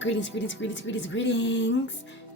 Greetings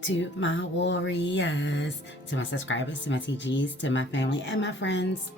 to my warriors, to my subscribers, to my TGs, to my family and my friends.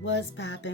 What's poppin'?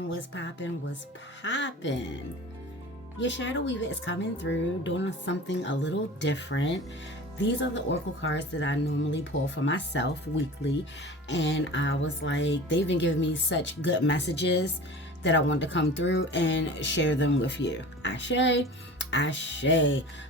Your shadow weaver is coming through, doing something a little different. These are the oracle cards that I normally pull for myself weekly, and I was like, they've been giving me such good messages that I want to come through and share them with you. Ashe.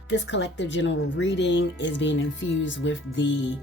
This collective general reading is being infused with the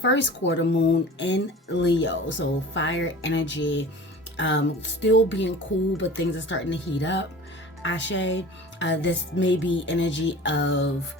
first quarter moon in Leo, so fire energy, still being cool, but things are starting to heat up. Ashe. This may be energy of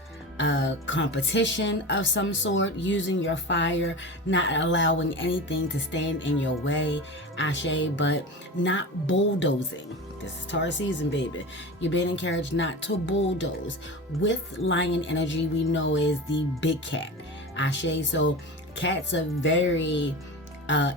competition of some sort, using your fire, not allowing anything to stand in your way, Ashe, but not bulldozing. This is Taurus season, baby. You're being encouraged not to bulldoze. With lion energy, we know is the big cat, Ashe. So cats are very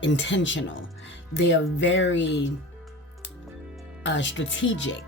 intentional. They are very strategic.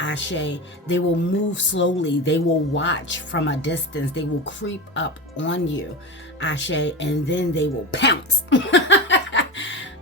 Ashe. They will move slowly. They will watch from a distance. They will creep up on you, Ashe, and then they will pounce.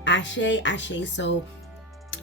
Ashe. So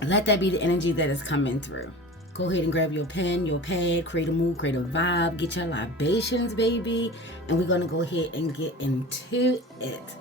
let that be the energy that is coming through. Go ahead and grab your pen, your pad, create a mood, create a vibe, get your libations, baby, and we're going to go ahead and get into it.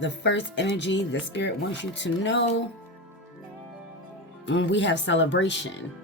The first energy the spirit wants you to know, we have celebration.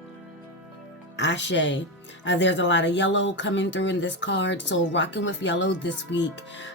Ashe. There's a lot of yellow coming through in this card, so rocking with yellow this week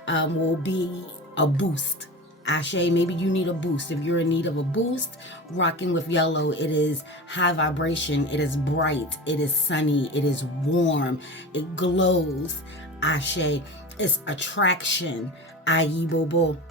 will be a boost. Ashe. Maybe you need a boost. If you're in need of a boost, rocking with yellow, it is high vibration, it is bright, it is sunny, it is warm, it glows. Ashe. It's attraction. Ayi bobo.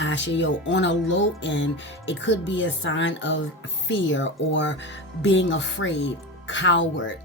Ashe, on a low end, it could be a sign of fear or being afraid, coward,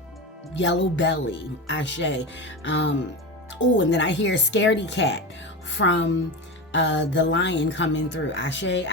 yellow belly, Ashe. And then I hear scaredy cat from the lion coming through. Ashe,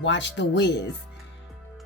watch the whiz,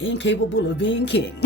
incapable of being king.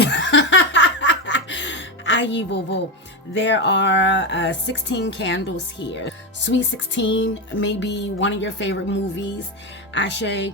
Ayi bobo. There are 16 candles here. Sweet 16 may be one of your favorite movies. Ashe,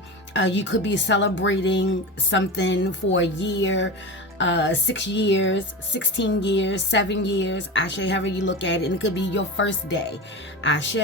you could be celebrating something for a year, 6 years, 16 years, 7 years. Ashe, however you look at it. And it could be your first day. Ashe.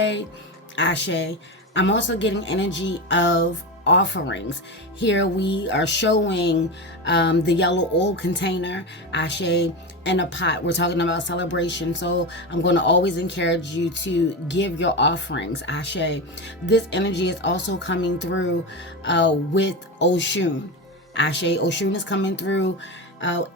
I'm also getting energy of offerings. Here we are showing the yellow oil container, Ashe, and a pot. We're talking about celebration, so I'm going to always encourage you to give your offerings, Ashe. This energy is also coming through with Oshun, Ashe. Oshun is coming through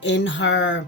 in her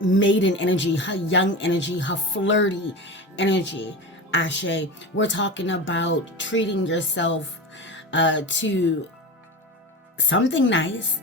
maiden energy, her young energy, her flirty energy, Ashe. We're talking about treating yourself to something nice.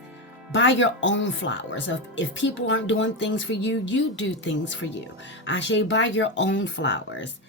Buy your own flowers. If people aren't doing things for you, you do things for you. Ashe, buy your own flowers.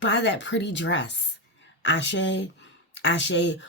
Buy that pretty dress. Ashe,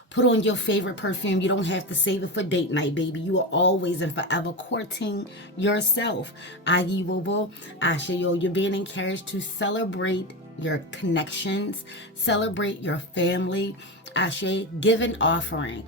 put on your favorite perfume. You don't have to save it for date night, baby. You are always and forever courting yourself. Ayi bobo. Ashe, you're being encouraged to celebrate your connections, celebrate your family. Ashe, give an offering.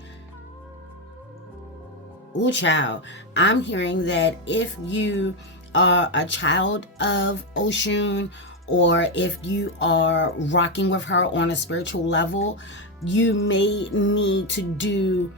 Ooh, child, I'm hearing that if you are a child of Oshun, or if you are rocking with her on a spiritual level, you may need to do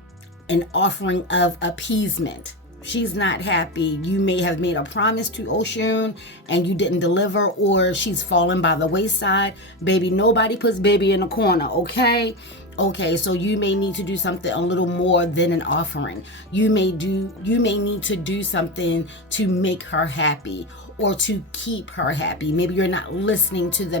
an offering of appeasement. She's not happy. You may have made a promise to Oshun and you didn't deliver, or she's fallen by the wayside. Baby, nobody puts baby in a corner, okay? Okay, so you may need to do something a little more than an offering. You may need to do something to make her happy or to keep her happy. Maybe you're not listening to the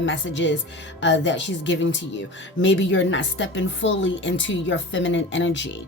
messages that she's giving to you. Maybe you're not stepping fully into your feminine energy.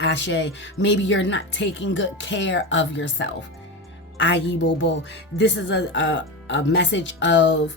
Ashe, maybe you're not taking good care of yourself. Ayi bobo. This is a message of,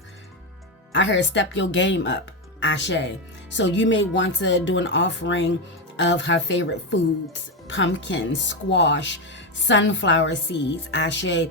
I heard, step your game up. Ashe. So you may want to do an offering of her favorite foods: pumpkin, squash, sunflower seeds. Ashe,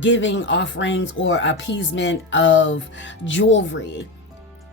giving offerings or appeasement of jewelry,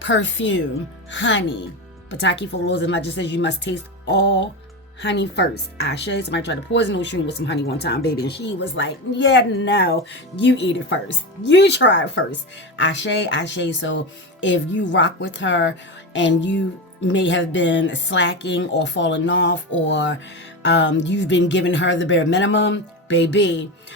perfume, honey. Pataki Folos and Legend says you must taste all honey first. Ashe, somebody tried to poison Oshun with some honey one time, baby, and she was like, yeah, no, you eat it first. You try it first. Ashe, Ashe. So if you rock with her and you may have been slacking or falling off, or you've been giving her the bare minimum, baby,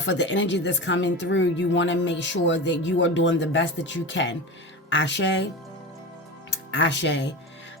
for the energy that's coming through, you want to make sure that you are doing the best that you can. Ashe, Ashe.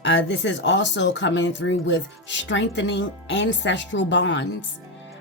This is also coming through with strengthening ancestral bonds.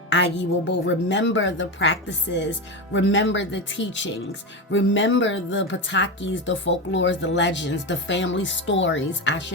Ayiwobo, remember the practices, remember the teachings, remember the patakis, the folklores, the legends, the family stories. Ashe,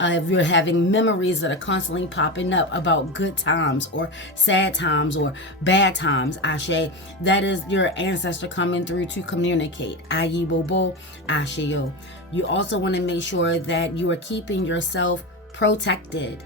if you're having memories that are constantly popping up about good times or sad times or bad times, Ashe, that is your ancestor coming through to communicate. Ayiwobo, Asheo. You also want to make sure that you are keeping yourself protected.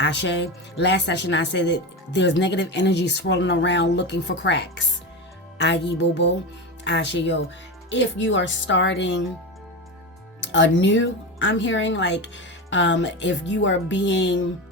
Ashe. Last session I said that there's negative energy swirling around looking for cracks. Ayiwobo, Asheo. If you are starting anew, I'm hearing like if you're being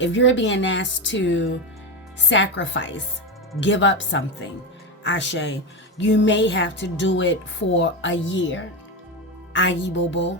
asked to sacrifice, give up something, Ashe, you may have to do it for a year. Ayiwobo,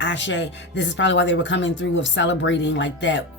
Ashe. This is probably why they were coming through with celebrating like that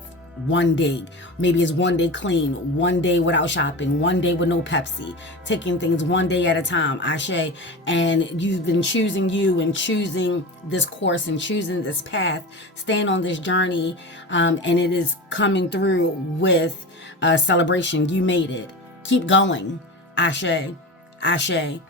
one day. Maybe it's one day clean, one day without shopping, one day with no Pepsi, taking things one day at a time, Ashe. And you've been choosing you and choosing this course and choosing this path, staying on this journey, and it is coming through with a celebration. You made it. Keep going, Ashe, Ashe.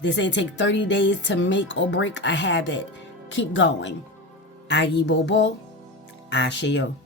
They say take 30 days to make or break a habit. Keep going. Ayiwobo, Asheo.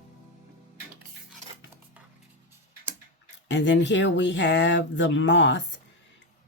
And then here we have the moth,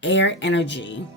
air energy.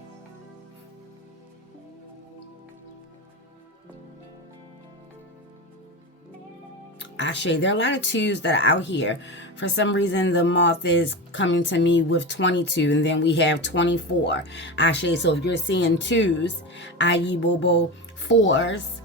Ashe. There are a lot of twos that are out here. For some reason, the moth is coming to me with 22, and then we have 24. Ashe. So if you're seeing twos, Ayiwobo, fours,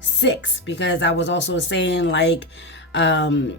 6, because I was also saying like 1,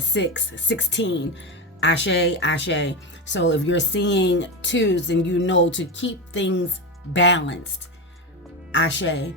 6, 16. Ashe, Ashe. So if you're seeing twos, then you know to keep things balanced. Ashe.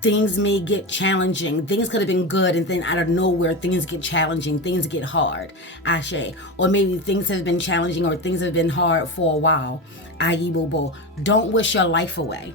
Things may get challenging. Things could have been good, and then out of nowhere, things get challenging. Things get hard. Ashe. Or maybe things have been challenging or things have been hard for a while. Ayiwobo. Don't wish your life away.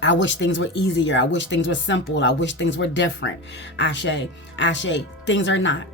I wish things were easier. I wish things were simple. I wish things were different. Ashe, Ashe. Things are not.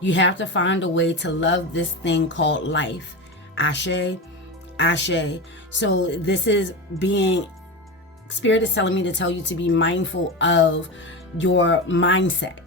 You have to find a way to love this thing called life. Ashe, Ashe. So this is being... Spirit is telling me to tell you to be mindful of your mindset,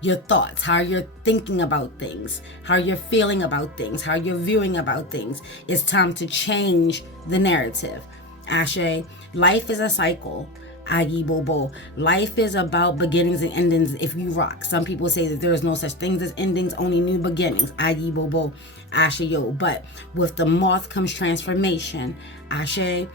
your thoughts, how you're thinking about things, how you're feeling about things, how you're viewing about things. It's time to change the narrative. Ashe, life is a cycle. Ayiwobo. Life is about beginnings and endings if you rock. Some people say that there is no such things as endings, only new beginnings. Ayiwobo, Asheo. But with the moth comes transformation. Ashe.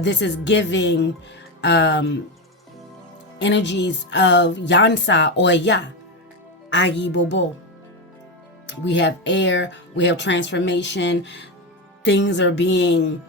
This is giving energies of Yansa or Ya. Ayiwobo. We have air. We have transformation. Things are being...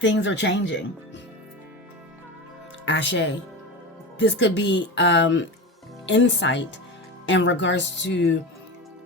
things are changing. Ashe. This could be insight in regards to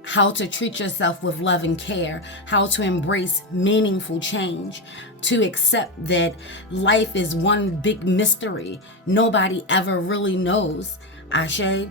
how to treat yourself with love and care, how to embrace meaningful change, to accept that life is one big mystery. Nobody ever really knows. Ashe.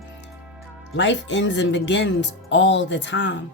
Life ends and begins all the time.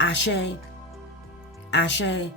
Ashe. Ashe.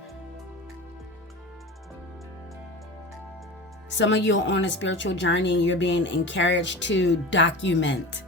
Some of you are on a spiritual journey and you're being encouraged to document.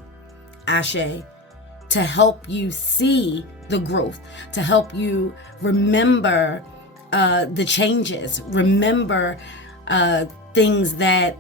Ashe. To help you see the growth, to help you remember the changes. Remember things that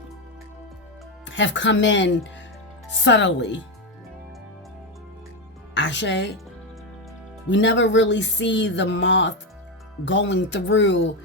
have come in subtly. Ashe, we never really see the moth going through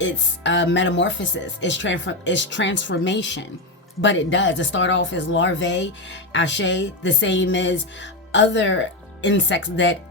its metamorphosis, its transformation. But it does. It start off as larvae, Ashe, the same as other insects that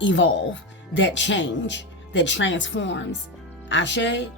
evolve, that change, that transforms. Ashe,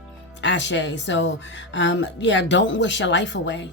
Ashe. So, don't wish your life away.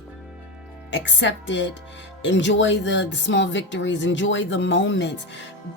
Accept it. Enjoy the small victories. Enjoy the moments.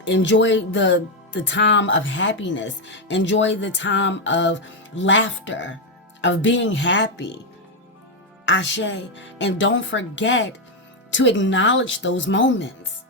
Enjoy the time of happiness. Enjoy the time of laughter, of being happy. Ashe. And don't forget to acknowledge those moments.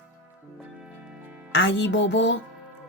Ayi Bobo.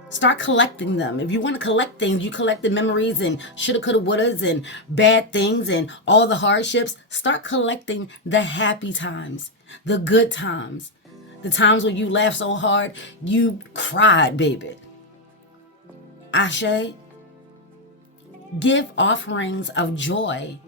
Start collecting them. If you want to collect things, you collect the memories and shoulda, coulda, wouldas and bad things and all the hardships. Start collecting the happy times, the good times, the times when you laughed so hard, you cried, baby. Ashe. Give offerings of joy.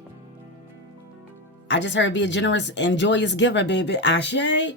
I just heard be a generous and joyous giver, baby. Ashe.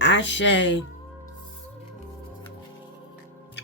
Ashe.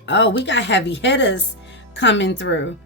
Oh, we got heavy hitters coming through.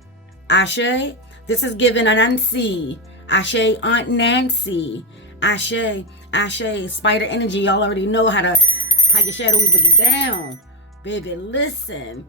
Ashe. This is giving Unflinching. Ashe, Aunt Nancy. Ashe. Ashe. Spider energy. Y'all already know how your shadow weaver get down. Baby, listen.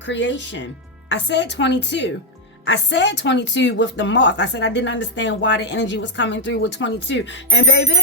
Creation. I said 22. I said 22 with the moth. I said I didn't understand why the energy was coming through with 22. And baby.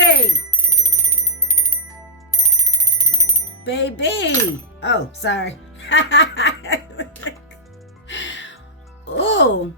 Oh, sorry. Oh.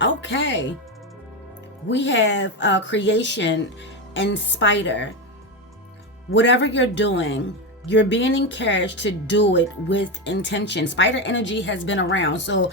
Okay. We have creation and spider. Whatever you're doing, you're being encouraged to do it with intention. Spider energy has been around. So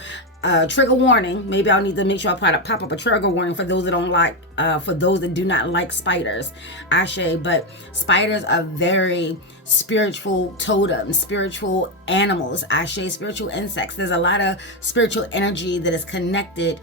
trigger warning. Maybe I'll need to make sure I pop up a trigger warning for those that don't like, for those that do not like spiders. Ashe. But spiders are very spiritual totems, spiritual animals. Ashe. Spiritual insects. There's a lot of spiritual energy that is connected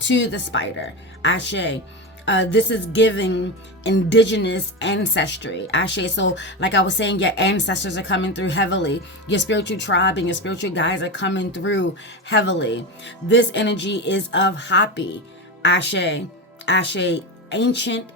to the spider. Ashe. This is giving indigenous ancestry. Ashe. So like I was saying, your ancestors are coming through heavily. Your spiritual tribe and your spiritual guides are coming through heavily. This energy is of Hapi. Ashe. Ashe. Ancient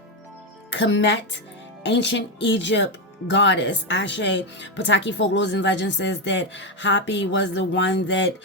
Kemet, ancient Egypt goddess. Ashe. Pataki folklore and legend says that Hapi was the one that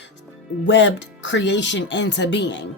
webbed creation into being.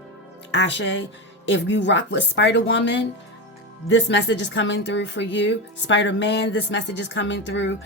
Ashe. If you rock with Spider Woman, this message is coming through for you. Spider Man, this message is coming through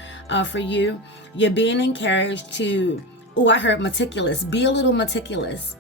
for you. You're being encouraged to, I heard meticulous. Be a little meticulous.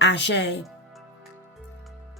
Ashe.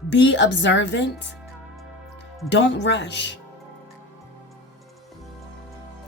Be observant. Don't rush.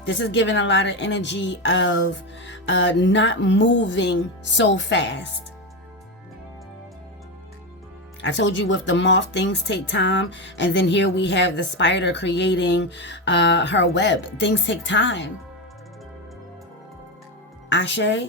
This is giving a lot of energy of not moving so fast. I told you with the moth, things take time. And then here we have the spider creating her web. Things take time. Ashe.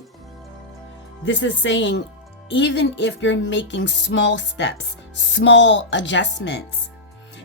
This is saying, even if you're making small steps, small adjustments,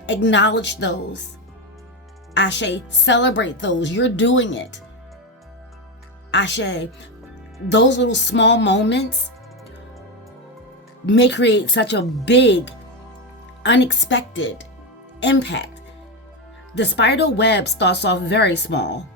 acknowledge those. Ashe. Celebrate those. You're doing it. Ashe. Those little small moments may create such a big, unexpected impact. The spider web starts off very small.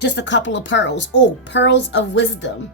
Just a couple of pearls. Oh, pearls of wisdom.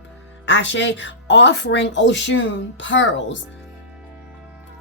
Ashe. Offering Oshun pearls.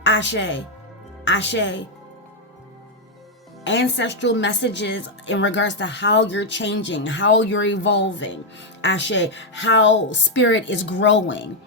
Ashe. Ashe. Ancestral messages in regards to how you're changing, how you're evolving. Ashe. How spirit is growing.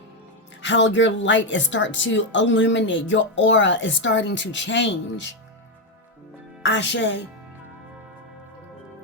How your light is starting to illuminate. Your aura is starting to change. Ashe.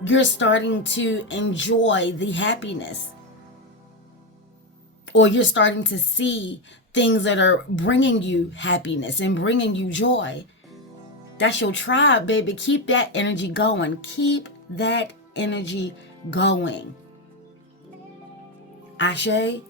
You're starting to enjoy the happiness. Or you're starting to see things that are bringing you happiness and bringing you joy. That's your tribe, baby. Keep that energy going. Keep that energy going. Ashe.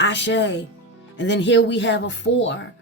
Ashe. And then here we have a 4.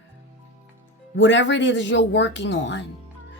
Whatever it is that you're working on,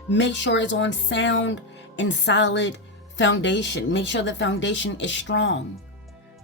make sure it's on sound and solid foundation. Make sure the foundation is strong.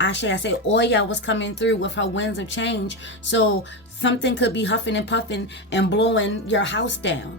Ashe, I say Oya was coming through with her winds of change. So something could be huffing and puffing and blowing your house down.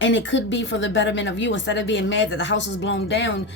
And it could be for the betterment of you. Instead of being mad that the house was blown down,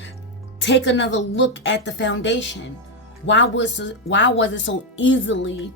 take another look at the foundation. Why was it so easily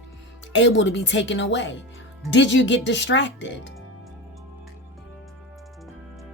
able to be taken away? Did you get distracted?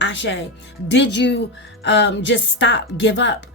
Ashe, did you just stop, give up,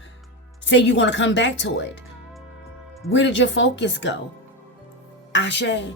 say you're going to come back to it? Where did your focus go? Ashe,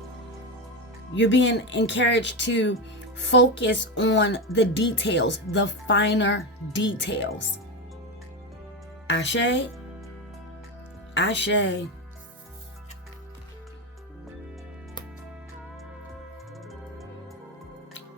you're being encouraged to focus on the details, the finer details. Ashe, Ashe.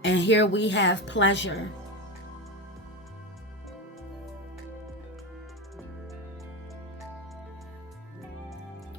And here we have pleasure.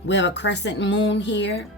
We have a crescent moon here.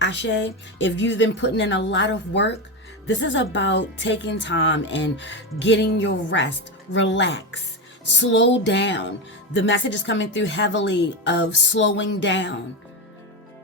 Ashe, if you've been putting in a lot of work, this is about taking time and getting your rest. Relax. Slow down. The message is coming through heavily of slowing down.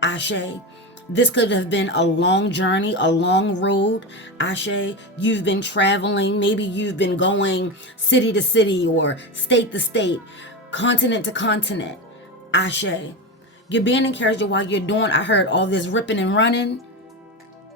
Ashe. This could have been a long journey, a long road. Ashe, you've been traveling. Maybe you've been going city to city or state to state, continent to continent. Ashe, you're being encouraged while you're doing, I heard all this ripping and running.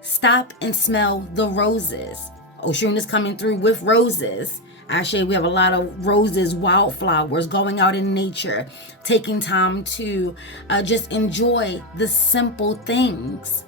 Stop and smell the roses. Oshun is coming through with roses. Ashe, we have a lot of roses, wildflowers, going out in nature, taking time to just enjoy the simple things.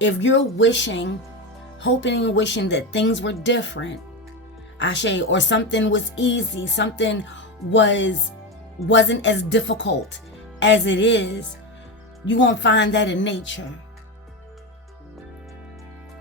If you're wishing, hoping and wishing that things were different, Ashe, or something was easy, something wasn't as difficult as it is, you're going to find that in nature.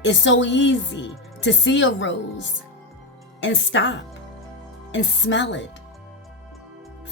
It's so easy to see a rose and stop and smell it.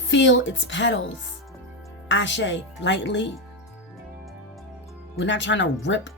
Feel its petals. Ashe, lightly. We're not trying to rip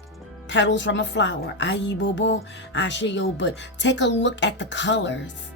petals from a flower. Ayi bobo, ashe yo, but take a look at the colors.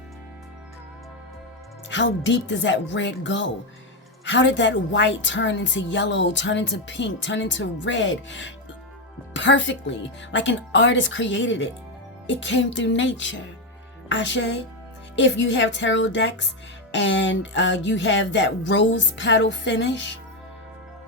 How deep does that red go? How did that white turn into yellow, turn into pink, turn into red? Perfectly, like an artist created it. It came through nature. Ashe, if you have tarot decks and you have that rose petal finish,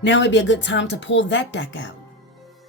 now would be a good time to pull that deck out.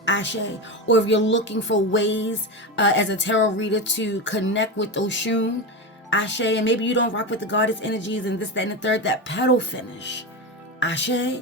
Ashe, or if you're looking for ways as a tarot reader to connect with Oshun, Ashe, and maybe you don't rock with the goddess energies and this, that, and the third, that petal finish. Ashe,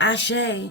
Ashe.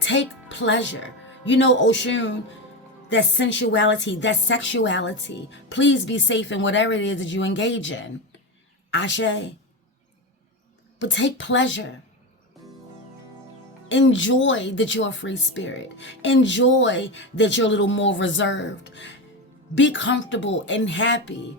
Take pleasure. You know, Oshun, that sensuality, that sexuality. Please be safe in whatever it is that you engage in. Ashe. But take pleasure. Enjoy that you're a free spirit. Enjoy that you're a little more reserved. Be comfortable and happy,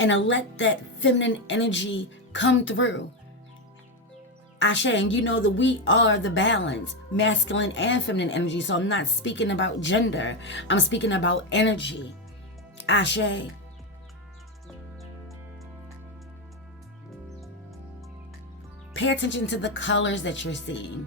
and let that feminine energy come through. Ashe, and you know that we are the balance, masculine and feminine energy. So I'm not speaking about gender. I'm speaking about energy. Ashe. Pay attention to the colors that you're seeing.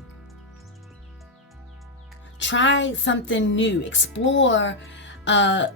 Try something new. Explore how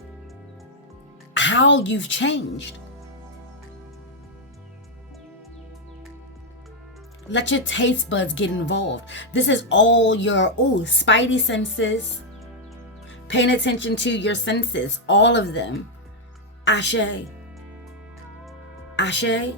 you've changed. Let your taste buds get involved. This is all your spidey senses. Paying attention to your senses, all of them. Ashe. Ashe.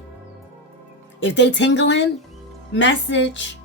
If they tingling, message.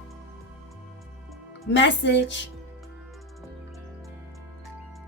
Message.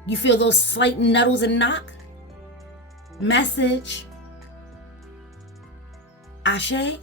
You feel those slight nuddles and knock? Message. Ashe.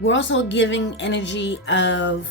We're also giving energy of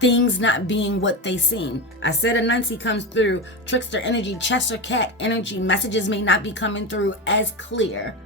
things not being what they seem. I said Anansi comes through, trickster energy, Chester cat energy. Messages may not be coming through as clear.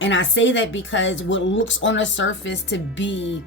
And I say that because what looks on the surface to be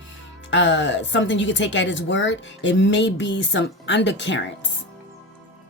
something you can take at his word, it may be some undercurrents.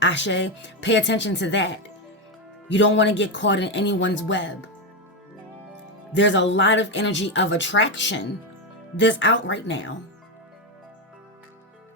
Ashe, pay attention to that. You don't want to get caught in anyone's web. There's a lot of energy of attraction that's out right now.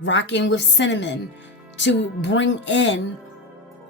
Rocking with cinnamon to bring in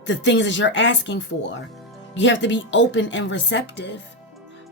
the things that you're asking for. You have to be open and receptive.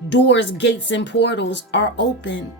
Doors, gates, and portals are open.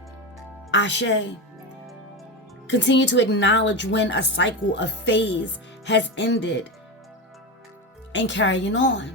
Ashe. Continue to acknowledge when a cycle, a phase has ended and carrying on.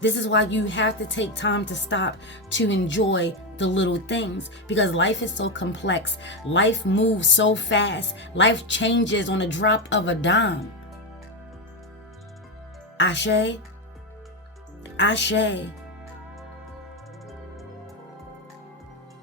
This is why you have to take time to stop to enjoy the little things, because life is so complex. Life moves so fast. Life changes on a drop of a dime. Ashe. Ashe.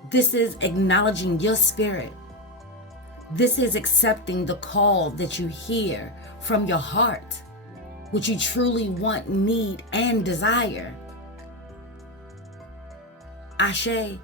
This is acknowledging your spirit. This is accepting the call that you hear from your heart, what you truly want, need, and desire. Ashe.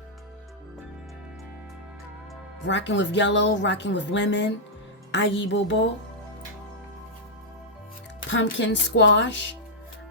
Rocking with yellow, rocking with lemon, ayi bobo, pumpkin squash.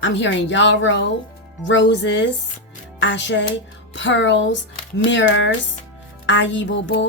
I'm hearing yarrow, roses, ashe, pearls, mirrors, ayi bobo,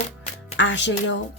asheo,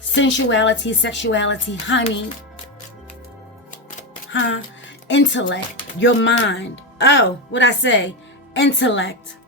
sensuality, sexuality, honey, intellect, your mind. Oh, what I say? Intellect.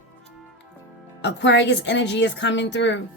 Aquarius energy is coming through.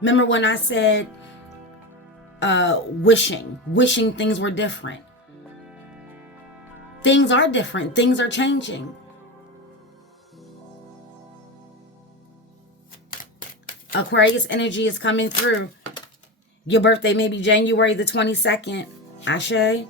Remember when I said wishing things were different. Things are different. Things are changing. Aquarius energy is coming through. Your birthday may be January the 22nd. Ashe.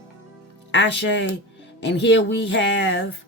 Ashe. And here we have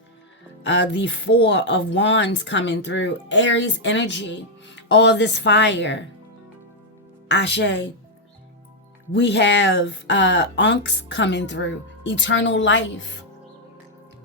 the Four of Wands coming through. Aries energy. All this fire. Ashe. We have Unks coming through. Eternal life.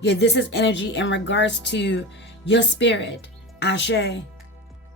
Yeah, this is energy in regards to your spirit. Ashe.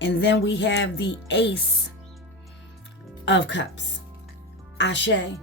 And then we have the Ace of Cups. Ashe.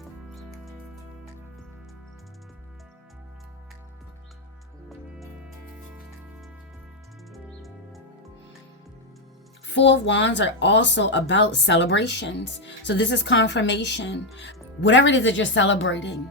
Four of Wands are also about celebrations. So this is confirmation. Whatever it is that you're celebrating,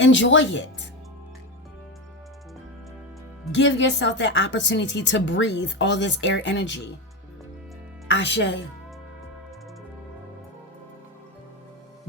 enjoy it. Give yourself that opportunity to breathe all this air energy. Ashe.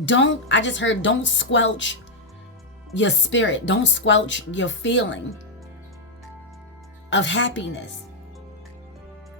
Don't squelch your spirit. Don't squelch your feeling of happiness.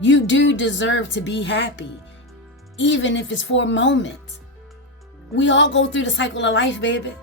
You do deserve to be happy, even if it's for a moment. We all go through the cycle of life, baby.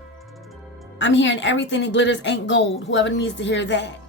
I'm hearing everything that glitters ain't gold. Whoever needs to hear that.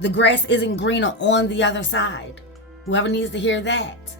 The grass isn't greener on the other side. Whoever needs to hear that.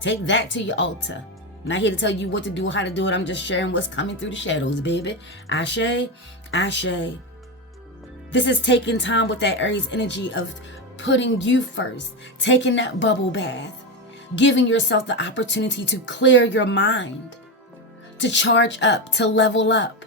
Take that to your altar. I'm not here to tell you what to do or how to do it. I'm just sharing what's coming through the shadows, baby. Ashe, ashe. This is taking time with that Aries energy of putting you first, taking that bubble bath, giving yourself the opportunity to clear your mind, to charge up, to level up,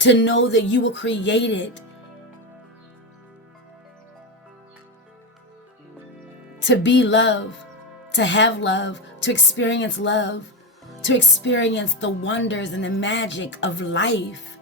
to know that you were created to be love, to have love, to experience love, to experience the wonders and the magic of life.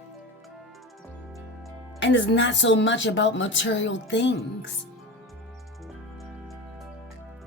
And it's not so much about material things.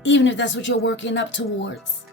Even if that's what you're working up towards.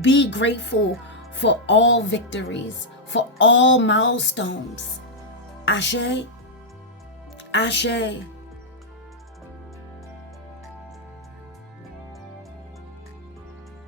Be grateful for all victories, for all milestones. Ashe, ashe.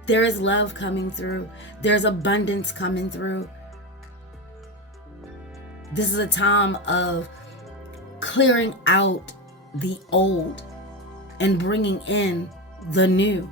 There is love coming through. There's abundance coming through. This is a time of clearing out the old and bringing in the new.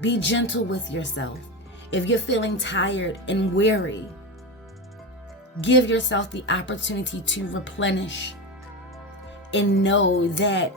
Be gentle with yourself. If you're feeling tired and weary, Give yourself the opportunity to replenish and know that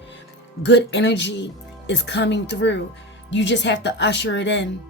good energy is coming through. You just have to usher it in.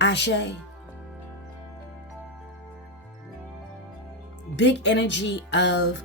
Ashe. Big energy of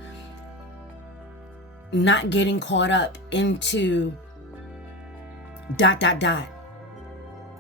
not getting caught up into ...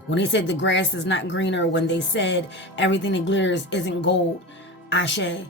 When they said the grass is not greener, when they said everything that glitters isn't gold, Ashe.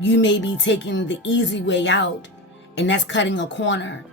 You may be taking the easy way out, and that's cutting a corner.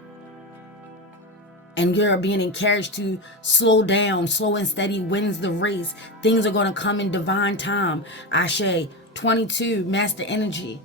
And you're being encouraged to slow down. Slow and steady wins the race. Things are going to come in divine time. Ashe. 22, master energy.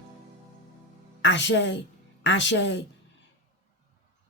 Ashe. Ashe.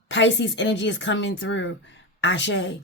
Pisces energy is coming through. Ashe.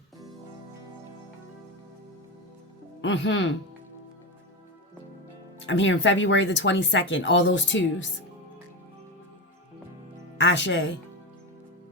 I'm hearing February the 22nd, all those twos. Ashe.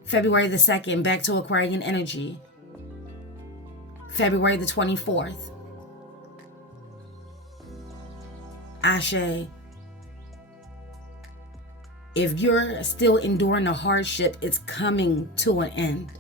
February the 2nd, back to Aquarian energy. February the 24th. Ashe. If you're still enduring a hardship, it's coming to an end.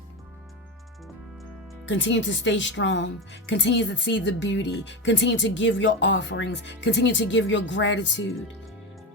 Continue to stay strong. Continue to see the beauty. Continue to give your offerings. Continue to give your gratitude.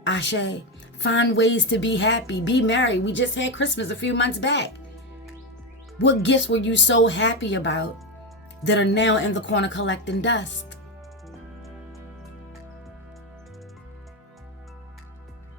Ashe. Find ways to be happy. Be merry. We just had Christmas a few months back. What gifts were you so happy about that are now in the corner collecting dust?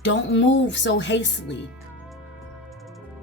Don't move so hastily.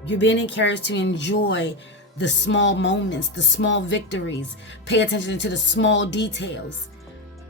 You're being encouraged to enjoy the small moments, the small victories. Pay attention to the small details.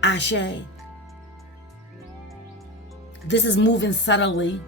Ashe. This is moving subtly.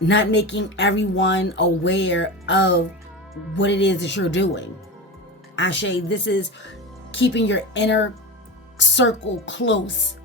Not making everyone aware of what it is that you're doing. Ashe, this is keeping your inner circle close.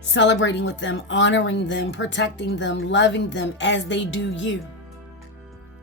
Celebrating with them, honoring them, protecting them, loving them as they do you.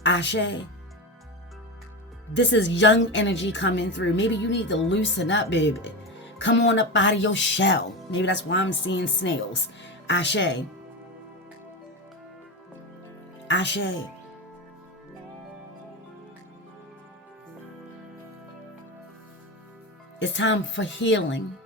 Ashe. This is young energy coming through. Maybe you need to loosen up, baby. Come on up out of your shell. Maybe that's why I'm seeing snails. Ashe. Ashe. It's time for healing.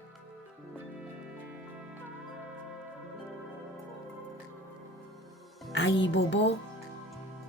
Ayi bobo.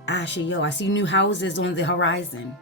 Ashe yo. I see new houses on the horizon.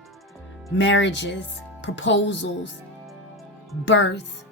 Marriages, proposals, birth,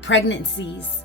pregnancies.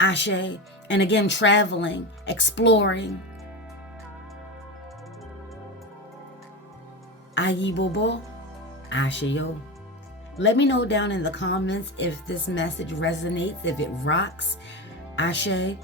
Ashe. And again, traveling, exploring. Ayi bobo. Ashe yo. Let me know down in the comments if this message resonates, if it rocks. Ashe.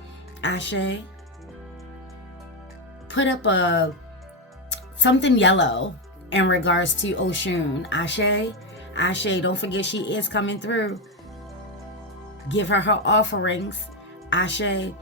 Ashe. Put up something yellow in regards to Oshun. Ashe. Ashe. Don't forget she is coming through. Give her her offerings. Ashe.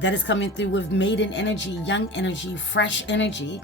That is coming through with maiden energy, young energy, fresh energy.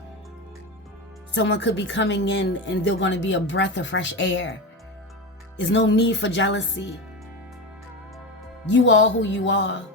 Someone could be coming in and they're going to be a breath of fresh air. There's no need for jealousy. You are who you are.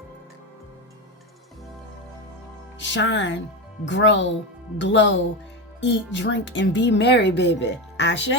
Shine, grow, glow, eat, drink, and be merry, baby. Ashe.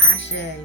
Ashe.